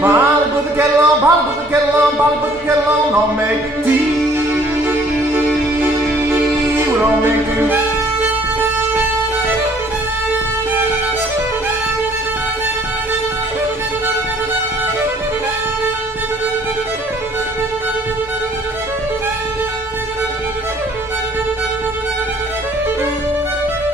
Polly put the kettle on, Polly put the kettle on, Polly put the kettle on, don't make tea. We don't make tea.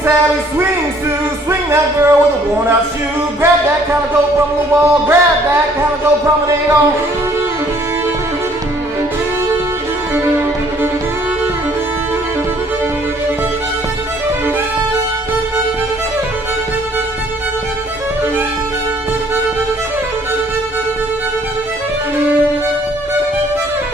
Sally, swing, Sue, swing that girl with a worn out shoe. Grab that calico from the wall, grab that calico promenade on.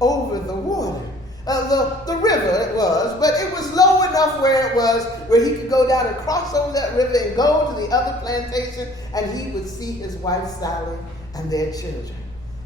Over the water, the river it was, but it was low enough where he could go down and cross over that river and go to the other plantation, and he would see his wife Sally and their children.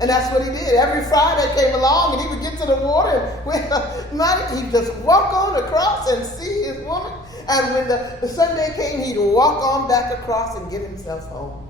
And that's what he did. Every Friday came along, and he would get to the water, and he'd just walk on across and see his woman. And when the Sunday came, he'd walk on back across and get himself home.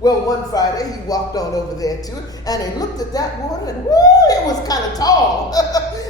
Well, one Friday, he walked on over there to it, and he looked at that water, and woo, it was kind of tall.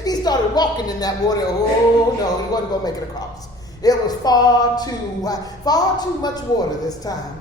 He started walking in that water. Oh, no, he wasn't going to make it across. It was far too much water this time.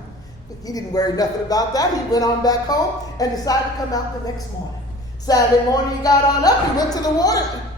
He didn't worry nothing about that. He went on back home and decided to come out the next morning. Saturday morning, he got on up, he went to the water.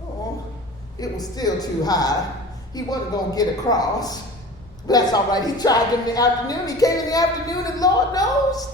Oh, it was still too high. He wasn't going to get across. But that's all right. He tried in the afternoon. He came in the afternoon, and Lord knows,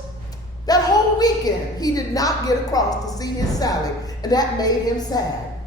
that whole weekend, he did not get across to see his Sally, and that made him sad.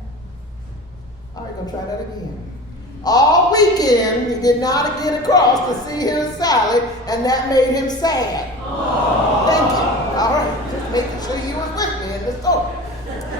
All right, gonna try that again. All weekend, he did not get across to see his Sally, and that made him sad. Aww. Thank you. All right, just making sure you was with me in the story.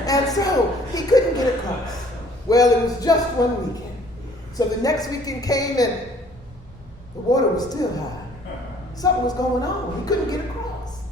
And so, he couldn't get across. Well, it was just one weekend. So the next weekend came, and the water was still high. Something was going on. He couldn't get across.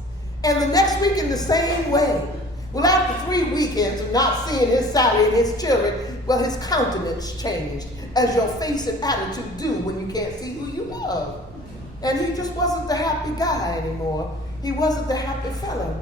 And the next week in the same way. Well, after 3 weekends of not seeing his Sally and his children, well, his countenance changed, as your face and attitude do when you can't see who you love. And he just wasn't the happy guy anymore. He wasn't the happy fellow.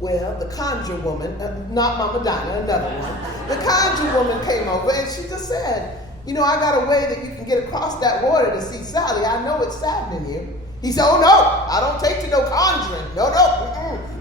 Well, the conjure woman, not Mama Donna, another one. The conjure woman came over, and she just said, you know, I got a way that you can get across that water to see Sally. I know it's saddening you. He said, oh, no, I don't take to no conjuring. No,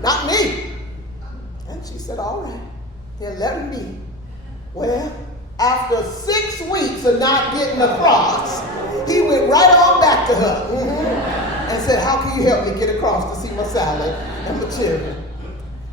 not me. And she said, all right, then let him be. Well, after 6 weeks of not getting across, he went right on back to her and said, how can you help me get across to see my Sally and my children?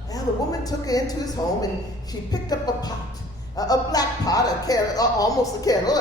Well, the woman took her into his home, and she picked up a pot. A black pot, a kettle, almost a kettle,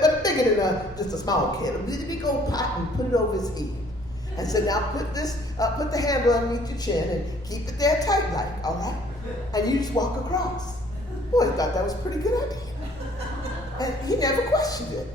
but bigger than just a small kettle. A big old pot, and put it over his head. And said, now put the handle underneath your chin and keep it there tight like, all right? And you just walk across. Boy, he thought that was a pretty good idea. And he never questioned it.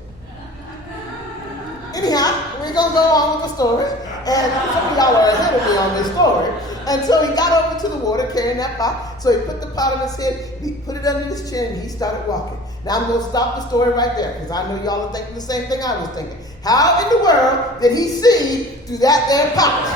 Anyhow, we're going to go on with the story. And some of y'all are ahead of me on this story. And so he got over to the water carrying that pot. So he put the pot on his head, he put it under his chin, and he started walking. Now I'm going to stop the story right there, because I know y'all are thinking the same thing I was thinking. How in the world did he see through that there pot?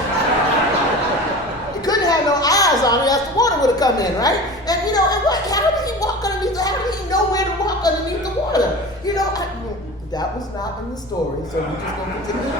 He couldn't have no eyes on it, else the water would have come in, right? And how did he walk underneath? How did he know where to walk underneath the water? that was not in the story, so we're just going to continue.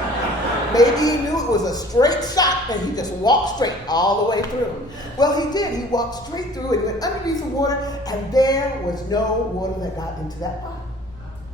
Maybe he knew it was a straight shot and he just walked straight all the way through. Well, he did. He walked straight through and went underneath the water, and there was no water that got into that pot.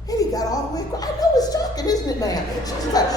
And he got all the way across. I know it's shocking, isn't it, man? She's like,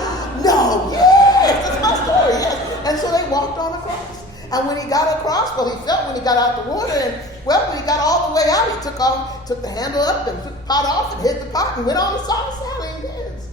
no, yes, that's my story, yes. And so they walked on across. And when he got across, well, he felt when he got out the water, and well, when he got all the way out, he took the handle up and took the pot off and hid the pot and went on and saw Sally and his.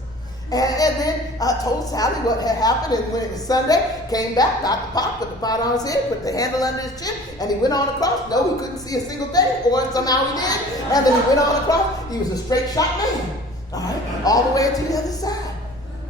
And then told Sally what had happened, and when it was Sunday, came back, got the pot, put the pot on his head, put the handle under his chin, and he went on across. No, he couldn't see a single thing, or somehow he did. And then he went on across. He was a straight shot man, all right, all the way to the other side.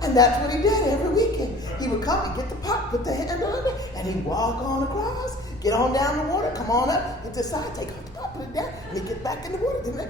And that's what he did every weekend. He would come and get the pot, put the handle under, and he'd walk on across, get on down the water, come on up, get to the side, take off the pot, put it down, and he'd get back in the water. And it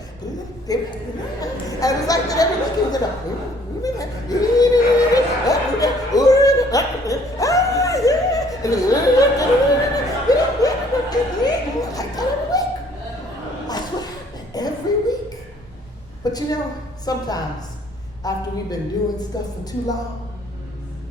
was like that every weekend. That's what happened every week. But you know, sometimes after we've been doing stuff for too long,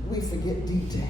we forget details.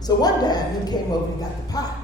So one day he came over and got the pot,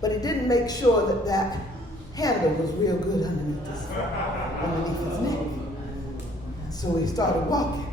but he didn't make sure that that handle was real good underneath his neck. And so he started walking,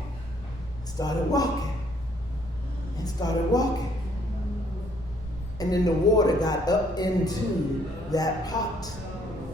and then the water got up into that pot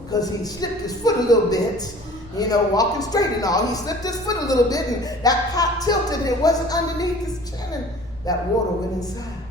because he slipped his foot a little bit. You know, walking straight and all. He slipped his foot a little bit, and that pot tilted, and it wasn't underneath his chin, and that water went inside.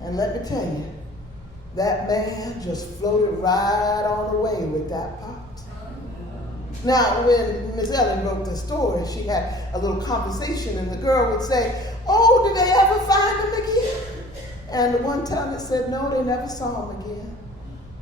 And let me tell you, that man just floated right on away with that pot. Now, when Miss Ellen wrote the story, she had a little conversation, and the girl would say, oh, did they ever find him again? And the one time it said, no, they never saw him again.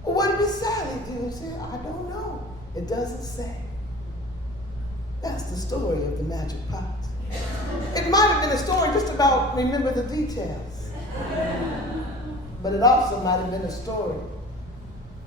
Well, what did Miss Sally do? She said, I don't know. It doesn't say. That's the story of the magic pot. It might have been a story just about remember the details. But it also might have been a story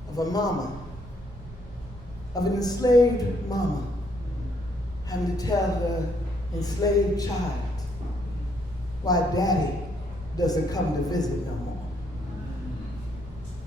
of a mama, of an enslaved mama, having to tell her enslaved child why daddy doesn't come to visit no more.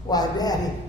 Why daddy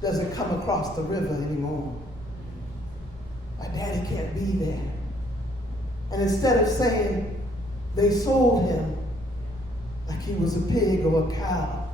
doesn't come across the river anymore. My daddy can't be there. And instead of saying they sold him like he was a pig or a cow,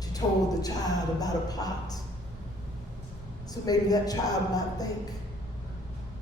she told the child about a pot. So maybe that child might think,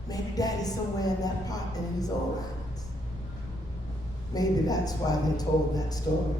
maybe daddy's somewhere in that pot and he's all right. Maybe that's why they told that story.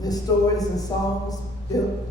There's stories and songs built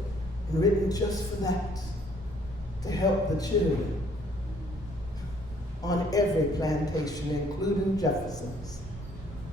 and written just for that, to help the children on every plantation, including Jefferson's,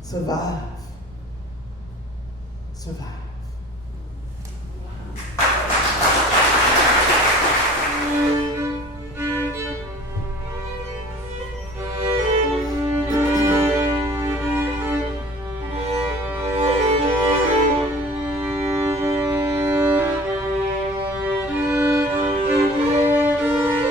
survive.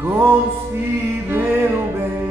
Go to sleep, little baby.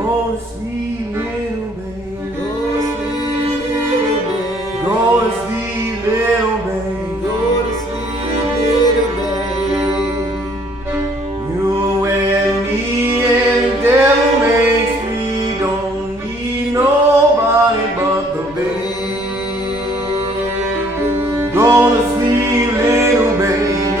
Go to sleep, little babe.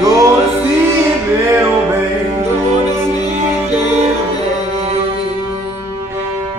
Go to sleep, little babe.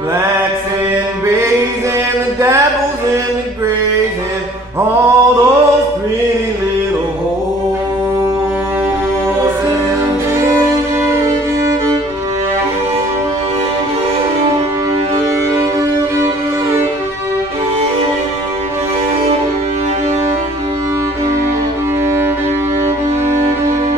Blacks and bays and the dapples and the grays and all those pretty little horses.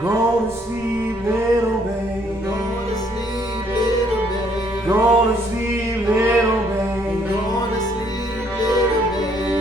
Go to sleep, little babe. Go to sleep, little babe. Go to sleep, little babe. Go to sleep, little babe.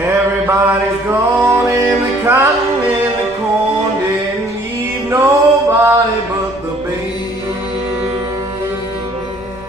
Everybody's gone in the cotton and the corn, didn't leave nobody but the babe.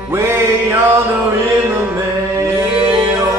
Way yonder in the meadow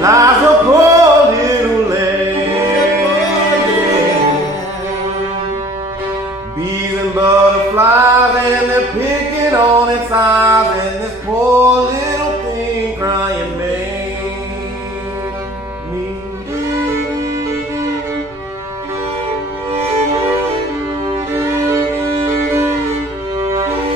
lies a poor little lamb. Bees and butterflies and they're picking on its eyes, and this poor little